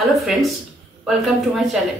Hello friends, welcome to my channel.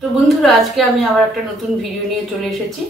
তো বন্ধুরা, আজকে আমি আবার একটা নতুন ভিডিও নিয়ে চলে এসেছি।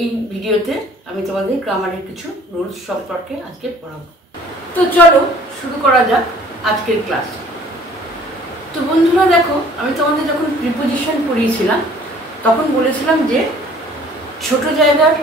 এই ভিডিওতে আমি তোমাদের গ্রামারের কিছু রুলস সম্পর্কে আজকে পড়াবো। তো চলো শুরু করা যাক আজকের ক্লাস। তো বন্ধুরা দেখো, আমি তোমাদের যখন প্রিপোজিশন পড়িয়েছিলাম তখন বলেছিলাম যে ছোট জায়গার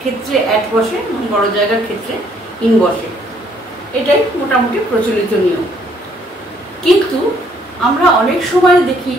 ক্ষেত্রে অ্যাট বসে এবং বড় জায়গার ক্ষেত্রে ইন বসে। এটাই মোটামুটি প্রচলিত নিয়ম। কিন্তু আমরা অনেক সময় দেখি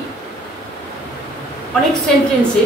অনেক সেন্টেন্সে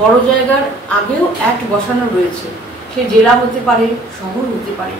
বড় জায়গার আগেও অ্যাট বসানো রয়েছে। সে জেলা হতে পারে, শহর হতে পারে,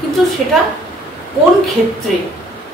কিন্তু সেটা কোন ক্ষেত্রে,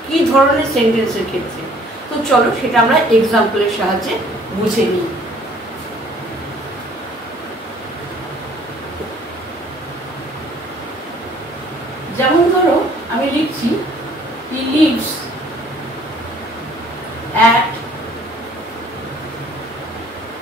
কি ধরনের সেন্টেন্সের ক্ষেত্রে। তো চলো সেটা আমরা এক্সাম্পলের সাহায্যে বুঝে নিই। যেমন ধরো আমি লিখছি he lives at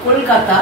Kolkata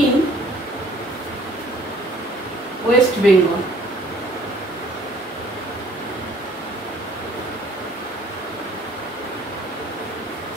in West Bengal.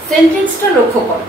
সেন্টেন্সটা লক্ষ্য করো,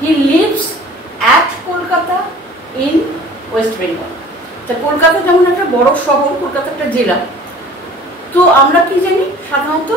he lives at Kolkata in West Bengal. তা কলকাতা যেমন একটা বড় শহর, কলকাতা একটা জেলা। তো আমরা কি জানি, সাধারণত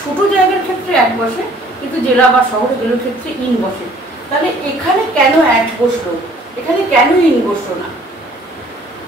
ছোট জায়গার ক্ষেত্রে অ্যাট বসে, কিন্তু জেলা বা শহর এগুলোর ক্ষেত্রে ইন বসে। তাহলে এখানে কেন অ্যাট বসলো, এখানে কেন ইন বসলো না?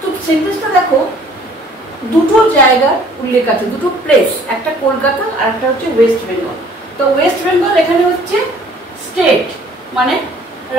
তো সেন্টেন্সটা দেখো, দুটো জায়গার উল্লেখ আছে, দুটো প্লেস, একটা কলকাতা আর একটা হচ্ছে ওয়েস্ট বেঙ্গল। তো ওয়েস্ট বেঙ্গল এখানে হচ্ছে স্টেট, মানে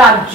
রাজ্য,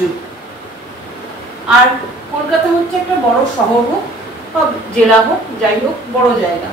আর কলকাতা হচ্ছে একটা বড় শহর হোক বা জেলা হোক, যাই হোক বড় জায়গা।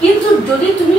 কিন্তু যদি তুমি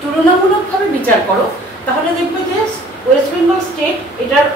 তুলনামূলকভাবে বিচার করো তাহলে দেখবে যে ওয়েস্ট বেঙ্গল স্টেট, এটার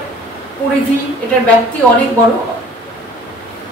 পরিধি, এটার ব্যাপ্তি অনেক বড়,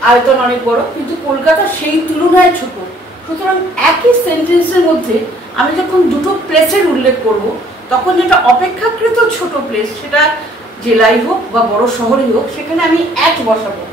আয়তন অনেক বড়, কিন্তু কলকাতা সেই তুলনায় ছোট। সুতরাং একই সেন্টেন্সের মধ্যে আমি যখন দুটো প্লেসের উল্লেখ করব, তখন যেটা অপেক্ষাকৃত ছোট প্লেস, সেটা জেলাই হোক বা বড় শহরই হোক, সেখানে আমি অ্যাট বসাবো।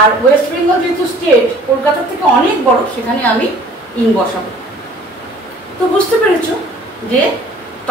আর ওয়েস্ট বেঙ্গল যেহেতু স্টেট কলকাতার থেকে অনেক বড়, সেখানে আমি ইন বসাবো। তো বুঝতে পেরেছো যে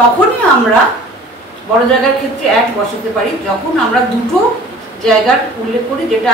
তখনই আমরা বড় জায়গার ক্ষেত্রে অ্যাট বসাতে পারি যখন আমরা দুটো জায়গার উল্লেখ করি, যেটা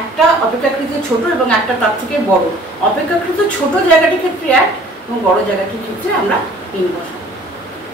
একটা অপেক্ষাকৃত ছোট এবং একটা তার থেকে বড়। অপেক্ষাকৃত ছোট জায়গাটির ক্ষেত্রে অ্যাট এবং বড় জায়গাটির ক্ষেত্রে আমরা ইন বসাবো।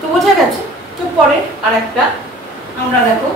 তো বোঝা গেছে। তো পরে আর একটা আমরা দেখো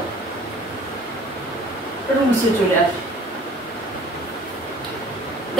রুলসে চলে আসি।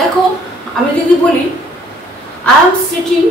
দেখো আমি যদি বলি I am sitting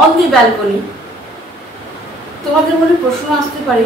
on the balcony, তোমাদের মনে প্রশ্ন আসতে পারে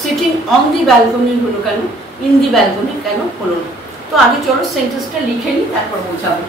সিটিং অন দি ব্যালকনি হলো কেন, ইন দি ব্যালকনি কেন হলো না? তো আগে চলো সেন্টেন্সটা লিখে নিই, তারপর বোঝাবো।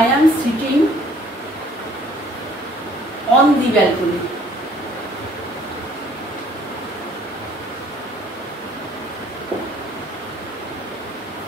I am sitting on the balcony.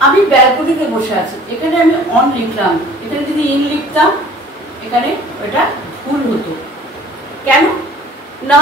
আমি ব্যালকনিতে বসে আছি, এখানে আমি অন লিখলাম, এখানে যদি ইন লিখতাম এখানে ওটা ভুল হতো। কেন না?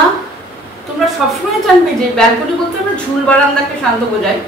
তোমরা সবসময় জানবে যে ব্যালকনি বলতে আমরা ঝুল বারান্দাকে শান্ত বোঝাই,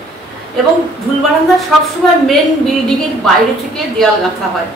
এবং ঝুল বারান্দা সবসময় মেন বিল্ডিংয়ের বাইরে থেকে দেয়াল গাঁথা হয়।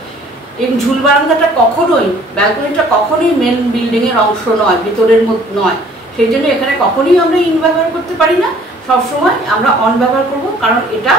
এই ঝুল বারান্দাটা কখনোই, ব্যালকনিটা কখনোই মেন বিল্ডিংয়ের অংশ নয়, ভিতরের মধ্যে নয়। সেই জন্য এখানে কখনোই আমরা ইন ব্যবহার করতে পারি না, সবসময় আমরা অন ব্যবহার করব, কারণ এটা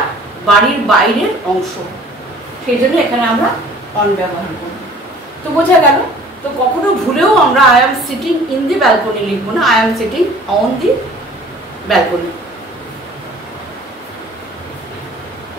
বাড়ির বাইরের অংশ। সেই জন্য এখানে আমরা অন ব্যবহার করব। তো বোঝা গেল। তো কখনো ভুলেও আমরা I am sitting in the balcony লিখবো না, I am sitting on the balcony.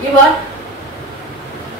এবার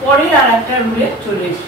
পরের আর একটা রুলে চলে এসি।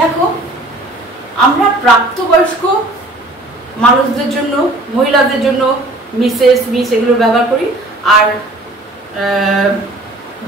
দেখো আমরা প্রাপ্তবয়স্ক মানুষদের জন্য, মহিলাদের জন্য মিসেস, মিস এগুলো ব্যবহার করি, আর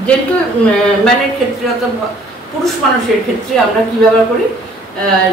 জেন্টলম্যানের ক্ষেত্রে অথবা পুরুষ মানুষের ক্ষেত্রে আমরা কি ব্যবহার করি,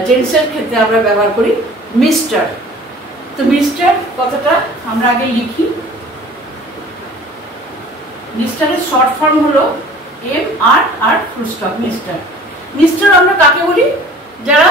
জেন্টসের ক্ষেত্রে আমরা ব্যবহার করি মিস্টার। তো মিস্টার কথাটা আমরা আগে লিখি। মিস্টারের শর্ট ফর্ম হলো MR full stop, mister. Mister আমরা কাকে বলি? যারা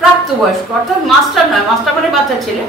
প্রাপ্তবয়স্ক, অর্থাৎ মাস্টার নয়, মাস্টার মানে বাচ্চা ছেলে,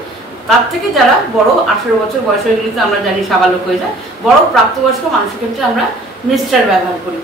তার থেকে যারা বড় 18 বছর বয়স হয়ে গেলে তো আমরা জানি সাবালক হয়ে যায়, বড় প্রাপ্তবয়স্ক মানুষের ক্ষেত্রে আমরা মিস্টার ব্যবহার করি।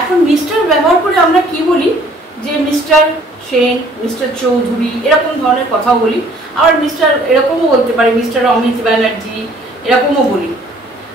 এখন মিস্টার ব্যবহার করে আমরা কি বলি, যে মিস্টার সেন, মিস্টার চৌধুরী এরকম ধরনের কথাও বলি। আবার মিস্টার এরকমও বলতে পারি, মিস্টার অমিত ব্যানার্জি এরকমও বলি।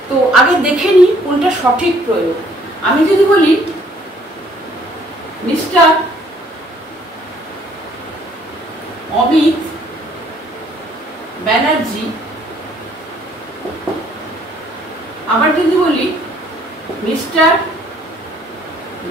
তো আগে দেখে নিই কোনটা সঠিক প্রয়োগ। আমি যদি বলি মিস্টার অমিত ব্যানার্জি, আবার যদি বলি মিস্টার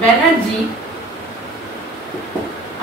ব্যানার্জি,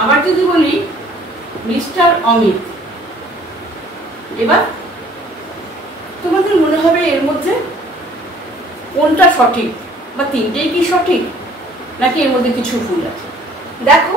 আবার যদি বলি মিস্টার অমিত, এবার তোমাদের মনে হবে এর মধ্যে কোনটা সঠিক, বা তিনটেই কি সঠিক, নাকি এর মধ্যে কিছু ভুল আছে। দেখো,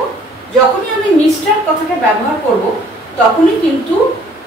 যখনই আমি মিস্টার কথাটা ব্যবহার করব তখনই কিন্তু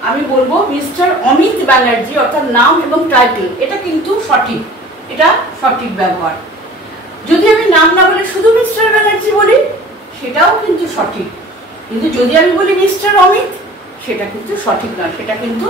আমি বলবো মিস্টার অমিত ব্যানার্জি, অর্থাৎ নাম এবং টাইটেল, এটা কিন্তু সঠিক, এটা সঠিক ব্যবহার। যদি আমি নাম না বলে শুধু মিস্টার ব্যানার্জি বলি সেটাও কিন্তু সঠিক, কিন্তু যদি আমি বলি মিস্টার অমিত সেটা কিন্তু সঠিক নয়, সেটা কিন্তু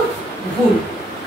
ভুল।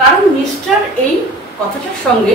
কারণ মিস্টার এই কথাটার সঙ্গে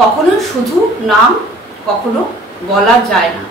কখনো শুধু নাম কখনো বলা যায় না,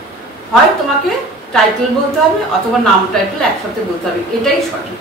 হয় তোমাকে টাইটেল বলতে হবে অথবা নাম টাইটেল একসাথে বলতে হবে, এটাই সঠিক।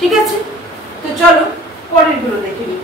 ঠিক আছে, তো চলো পরের গুলো দেখে নিই।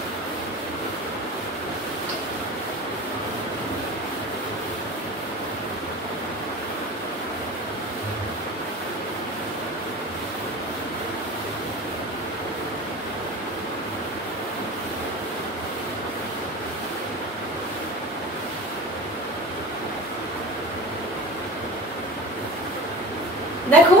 দেখো,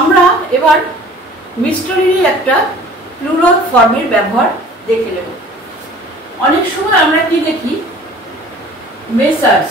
আমরা এবার মিস্টারেরই একটা প্লুরাল ফর্মের ব্যবহার দেখে নেব। অনেক সময় আমরা কি দেখি, মেসার্স,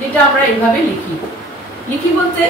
যেটা আমরা এইভাবে লিখি বলতে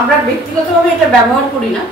আমরা ব্যক্তিগতভাবে এটা ব্যবহার করি না।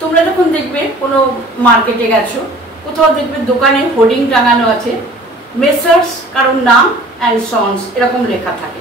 তোমরা যখন দেখবে কোনো মার্কেটে গেছো, কোথাও দেখবে দোকানে হোর্ডিং টাঙানো আছে মেসার্স কারণ নাম অ্যান্ড সন্স এরকম লেখা থাকে।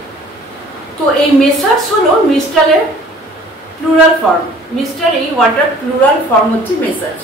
তো এই মেসার্স হলো মিস্টারের প্লুরাল ফর্ম। মিস্টার এই ওয়ার্ডটার প্লুরাল ফর্ম হচ্ছে মেসার্স।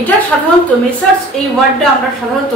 এটা সাধারণত মেসার্স এই ওয়ার্ডটা আমরা সাধারণত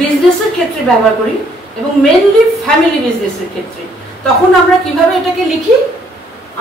বিজনেসের ক্ষেত্রে ব্যবহার করি এবং মেনলি ফ্যামিলি বিজনেসের ক্ষেত্রে। তখন আমরা কিভাবে এটাকে লিখি,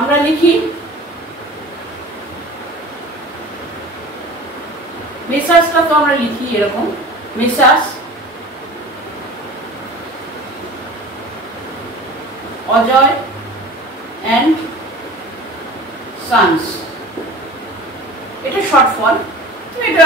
আমরা লিখি মেসার্সটা তো আমরা লিখি এরকম, মেসার্স অজয় অ্যান্ড সন্স, এটা শর্ট ফর্ম। এটা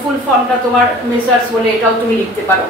ফুল ফর্মটা তোমার মেসার্স বলে এটাও তুমি লিখতে পারো।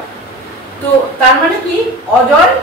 তো তার মানে কি, অজয়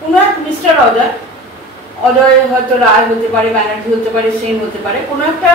কোনো এক মিস্টার অজয় হয়তো রায় হতে পারে, ব্যানার্জি হতে পারে, সেন হতে পারে, কোনো একটা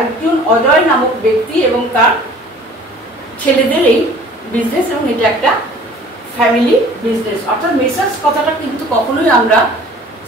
একজন অজয় নামক ব্যক্তি এবং তার ছেলেদের এই বিজনেস, এবং এটা একটা ফ্যামিলি বিজনেস। অর্থাৎ মেসার্স কথাটা কিন্তু কখনোই আমরা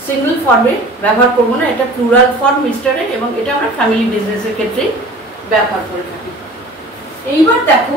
সিঙ্গল ফর্মে ব্যবহার করবো না, এটা প্লুরাল ফর্ম মিস্টারের, এবং এটা আমরা ফ্যামিলি বিজনেসের ক্ষেত্রে ব্যবহার করে থাকি। এইবার দেখো,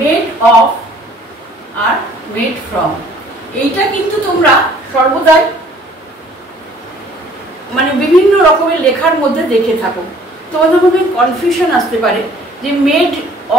মেড অফ আর মেড ফ্রম, এইটা কিন্তু তোমরা সর্বদাই মানে বিভিন্ন রকমের লেখার মধ্যে দেখে থাকো। তোমাদের মধ্যে কনফিউশন আসতে পারে যে মেড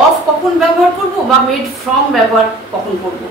অফ কখন ব্যবহার করব বা মেড ফ্রম ব্যবহার কখন করব।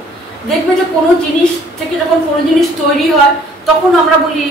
দেখবে যে কোনো জিনিস থেকে যখন কোনো জিনিস তৈরি হয় তখন আমরা বলি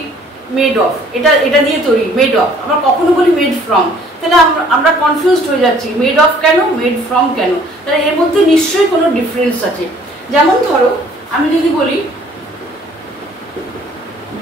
মেড অফ, এটা দিয়ে তৈরি মেড অফ, আমরা কখনো বলি মেড ফ্রম। তাহলে আমরা কনফিউজড হয়ে যাচ্ছি, মেড অফ কেন, মেড ফ্রম কেন? তাহলে এর মধ্যে নিশ্চয়ই কোনো ডিফারেন্স আছে। যেমন ধরো, আমি যদি বলি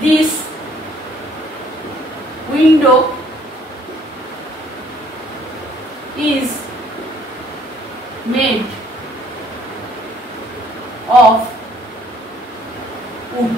this window is made of wood,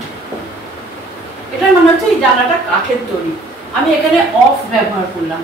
এটার মানে হচ্ছে এই জানলাটা কাঠের তৈরি। আমি এখানে অফ ব্যবহার করলাম।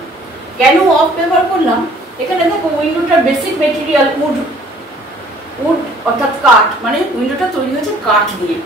কেন অফ ব্যবহার করলাম? এখানে দেখো উইন্ডোটার বেসিক মেটেরিয়াল উড অর্থাৎ কাঠ, মানে উইন্ডোটা তৈরি হয়েছে কাঠ দিয়ে।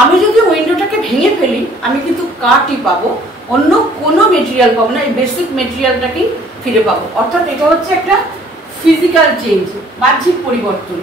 আমি যদি উইন্ডোটাকে ভেঙে ফেলি আমি কিন্তু কাঠই পাবো, অন্য কোনো মেটেরিয়াল পাবো না, এই বেসিক মেটেরিয়ালটাকেই ফিরে পাবো। অর্থাৎ এটা হচ্ছে একটা ফিজিক্যাল চেঞ্জ, বাহ্যিক পরিবর্তন।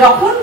যখন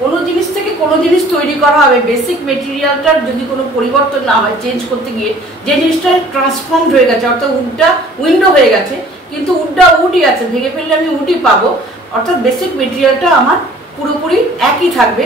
কোনো জিনিস থেকে কোনো জিনিস তৈরি করা হবে, বেসিক মেটেরিয়ালটার যদি কোনো পরিবর্তন না হয়, চেঞ্জ করতে গিয়ে যে জিনিসটা ট্রান্সফর্মড হয়ে গেছে, অর্থাৎ উডটা উইন্ডো হয়ে গেছে কিন্তু উডটা উডই আছে, ভেঙে ফেললে আমি উডই পাবো, অর্থাৎ বেসিক মেটেরিয়ালটা আমার পুরোপুরি একই থাকবে।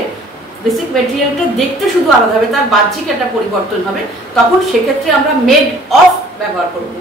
বেসিক মেটেরিয়ালটা দেখতে শুধু আলাদা হবে, তার বাহ্যিক একটা পরিবর্তন হবে। তখন সেক্ষেত্রে আমরা মেড অফ ব্যবহার করব।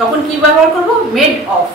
তখন কি ব্যবহার করব? Made of.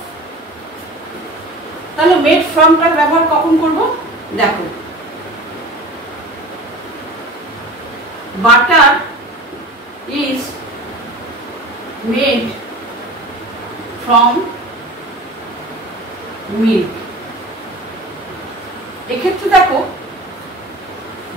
তাহলে মেড ফ্রমটার ব্যবহার কখন করব? দেখো, butter is made from milk। এক্ষেত্রে দেখো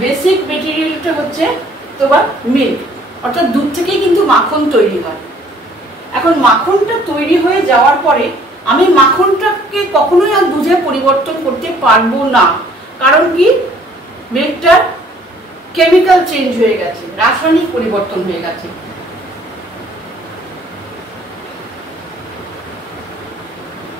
বেসিক মেটেরিয়ালটা হচ্ছে তোমার মিল্ক, অর্থাৎ দুধ থেকেই কিন্তু মাখন তৈরি হয়। এখন মাখনটা তৈরি হয়ে যাওয়ার পরে আমি মাখনটাকে কখনোই আর দুধে পরিবর্তন করতে পারবো না। কারণ কি? মিল্কটার কেমিক্যাল চেঞ্জ হয়ে গেছে, রাসায়নিক পরিবর্তন হয়ে গেছে।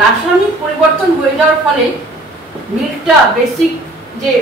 রাসায়নিক পরিবর্তন হয়ে যাওয়ার ফলে মিল্কটা, বেসিক যে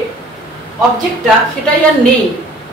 অবজেক্টটা, সেটাই আর নেই।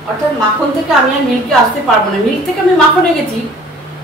অর্থাৎ মাখন থেকে আমি আর মিল্কে আসতে পারবো না। মিল্ক থেকে আমি মাখনে গেছি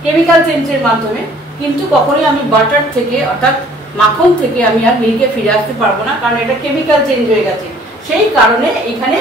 কেমিক্যাল চেঞ্জের মাধ্যমে, কিন্তু কখনোই আমি বাটার থেকে, অর্থাৎ মাখন থেকে আমি আর মিল্কে ফিরে আসতে পারবো না, কারণ এটা কেমিক্যাল চেঞ্জ হয়ে গেছে। সেই কারণে এখানে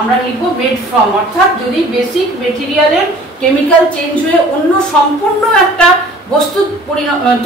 আমরা লিখবো মেড ফ্রম। অর্থাৎ যদি বেসিক মেটেরিয়ালের কেমিক্যাল চেঞ্জ হয়ে অন্য সম্পূর্ণ একটা বস্তু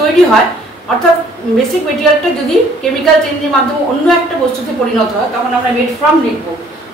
তৈরি হয়, অর্থাৎ বেসিক মেটেরিয়ালটা যদি কেমিক্যাল চেঞ্জের মাধ্যমে অন্য একটা বস্তুতে পরিণত হয়, তখন আমরা মেড ফ্রম লিখবো।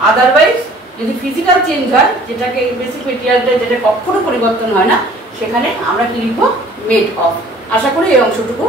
আদারওয়াইজ যদি ফিজিক্যাল চেঞ্জ হয়, যেটাকে বেসিক মেটেরিয়ালটা যেটা কখনো পরিবর্তন হয় না, সেখানে আমরা কি লিখবো? Made of. আশা করি এই অংশটুকু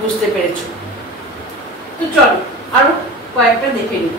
বুঝতে পেরেছ। তো চলো আরো কয়েকটা দেখে নিই।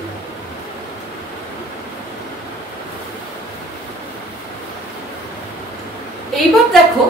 এইবার দেখো,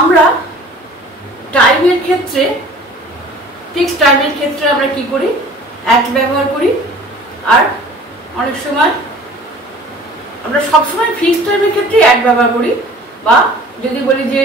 আমরা টাইমের ক্ষেত্রে, ফিক্সড টাইমের ক্ষেত্রে আমরা কি করি? অ্যাট ব্যবহার করি। আর অনেক সময় আমরা সবসময় ফিক্সড টাইমের ক্ষেত্রে অ্যাট ব্যবহার করি, বা যদি বলি যে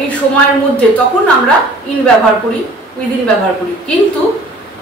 এই সময়ের মধ্যে, তখন আমরা ইন ব্যবহার করি, উইদিন ব্যবহার করি। কিন্তু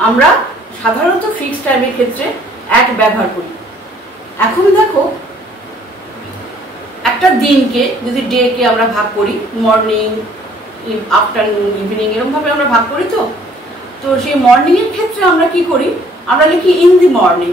আমরা সাধারণত ফিক্সড টাইমের ক্ষেত্রে অ্যাট ব্যবহার করি। এখন দেখো, একটা দিনকে যদি ডে কে আমরা ভাগ করি, মর্নিং, আফটারনুন, ইভিনিং, এরকম ভাবে আমরা ভাগ করি। তো সেই মর্নিং এর ক্ষেত্রে আমরা কি করি? আমরা লিখি ইন দি মর্নিং।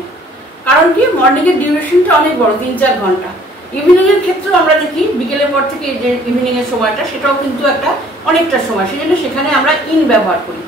কারণ কি? মর্নিং এর ডিউরেশনটা অনেক বড়, 3-4 ঘন্টা। ইভিনিং এর ক্ষেত্রেও আমরা দেখি বিকেলের পর থেকে যে ইভিনিং এর সময়টা, সেটাও কিন্তু একটা অনেকটা সময়, সেজন্য সেখানে আমরা ইন ব্যবহার করি।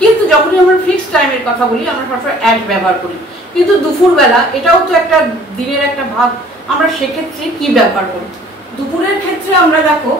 কিন্তু যখনই আমরা ফিক্সড টাইমের কথা বলি, আমরা সবসময় অ্যাট ব্যবহার করি। কিন্তু দুপুরবেলা, এটাও তো একটা দিনের একটা ভাগ, আমরা সেক্ষেত্রে কি ব্যবহার করি? দুপুরের ক্ষেত্রে আমরা দেখো,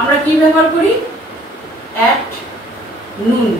আমরা কি ব্যবহার করি? At noon.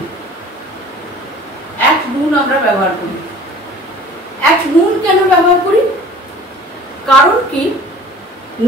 অ্যাট নুন আমরা ব্যবহার করি। অ্যাট নুন কেন ব্যবহার করি? কারণ কি?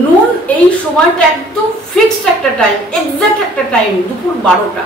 নুন এই সময়টা একদম ফিক্সড একটা টাইম, এক্সাক্ট একটা টাইম, দুপুর 12টা।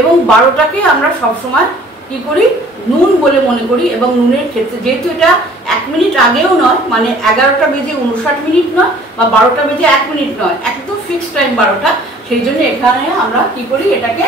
এবং 12টাকে আমরা সবসময় কি করি? নুন বলে মনে করি। এবং নুনের ক্ষেত্রে যেহেতু এটা 1 মিনিট আগেও নয়, মানে 11টা বেজে 59 মিনিট নয়, বা 12টা বেজে 1 মিনিট নয়, একদম ফিক্সড টাইম 12টা। সেই জন্য এখানে আমরা কি করি? এটাকে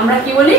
আমরা কি বলি?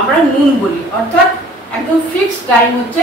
আমরা নুন বলি। অর্থাৎ একদম ফিক্সড টাইম হচ্ছে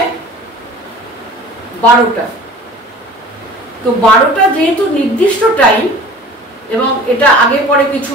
12টা। তো 12টা যেহেতু নির্দিষ্ট টাইম, এবং এটা আগে পরে কিছু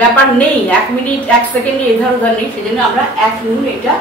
ব্যাপার নেই, 1 মিনিট 1 সেকেন্ডে এধার ওধার নেই, সেজন্য আমরা অ্যাট নুন এটা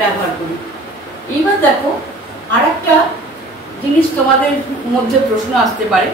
ব্যবহার করি। এইবার দেখো, আর একটা জিনিস তোমাদের মধ্যে প্রশ্ন আসতে পারে।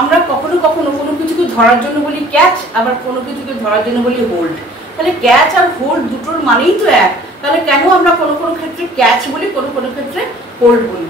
আমরা কখনো কখনো কোনো কিছুকে ধরার জন্য বলি ক্যাচ, আবার কোনো কিছুকে ধরার জন্য বলি হোল্ড। তাহলে ক্যাচ আর হোল্ড দুটোর মানেই তো এক। তাহলে কেন আমরা কোনো কোনো ক্ষেত্রে ক্যাচ বলি, কোনো কোনো ক্ষেত্রে হোল্ড বলি?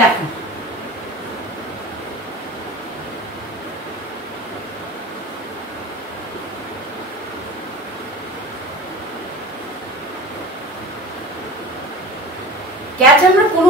দেখো, ক্যাচ আমরা কোন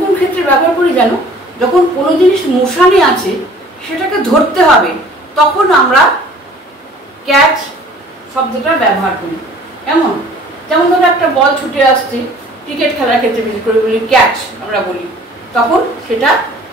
কোন ক্ষেত্রে ব্যবহার করি জানো? যখন কোনো জিনিস মোশনে আছে, সেটাকে ধরতে হবে, তখন আমরা ক্যাচ শব্দটা ব্যবহার করি। যেমন ধরো একটা বল ছুটে আসছে, ক্রিকেট খেলার ক্ষেত্রে বিশেষ করে বলি ক্যাচ আমরা বলি, তখন সেটা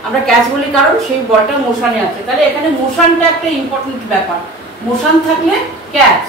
আমরা ক্যাচ বলি কারণ সেই বলটা মোশনে আছে। তাহলে এখানে মোশনটা একটা ইম্পর্টেন্ট ব্যাপার, মোশন থাকলে ক্যাচ।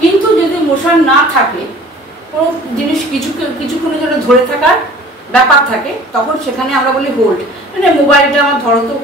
কিন্তু যদি মোশন না থাকে, কোনো জিনিস কিছুক্ষণের জন্য ধরে থাকার ব্যাপার থাকে, তখন সেখানে আমরা বলি হোল্ড। মানে মোবাইলটা আমার ধরো তো,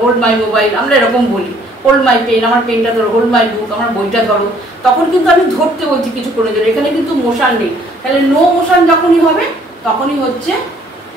হোল্ড মাই মোবাইল আমরা এরকম বলি, হোল্ড মাই পেন আমার পেনটা ধরো, হোল্ড মাই বুক আমার বইটা ধরো, তখন কিন্তু আমি ধরতে বলছি কিছুক্ষণের জন্য, এখানে কিন্তু মোশন নেই। তাহলে নো মোশন যখনই হবে তখনই হচ্ছে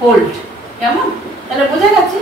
হোল্ড। কেমন? তাহলে বোঝা গেছে?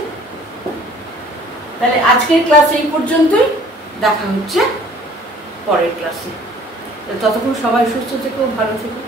তাহলে আজকের ক্লাস এই পর্যন্তই, দেখা হচ্ছে পরের ক্লাসে। ততক্ষণ সবাই সুস্থ থেকো, ভালো থেকো।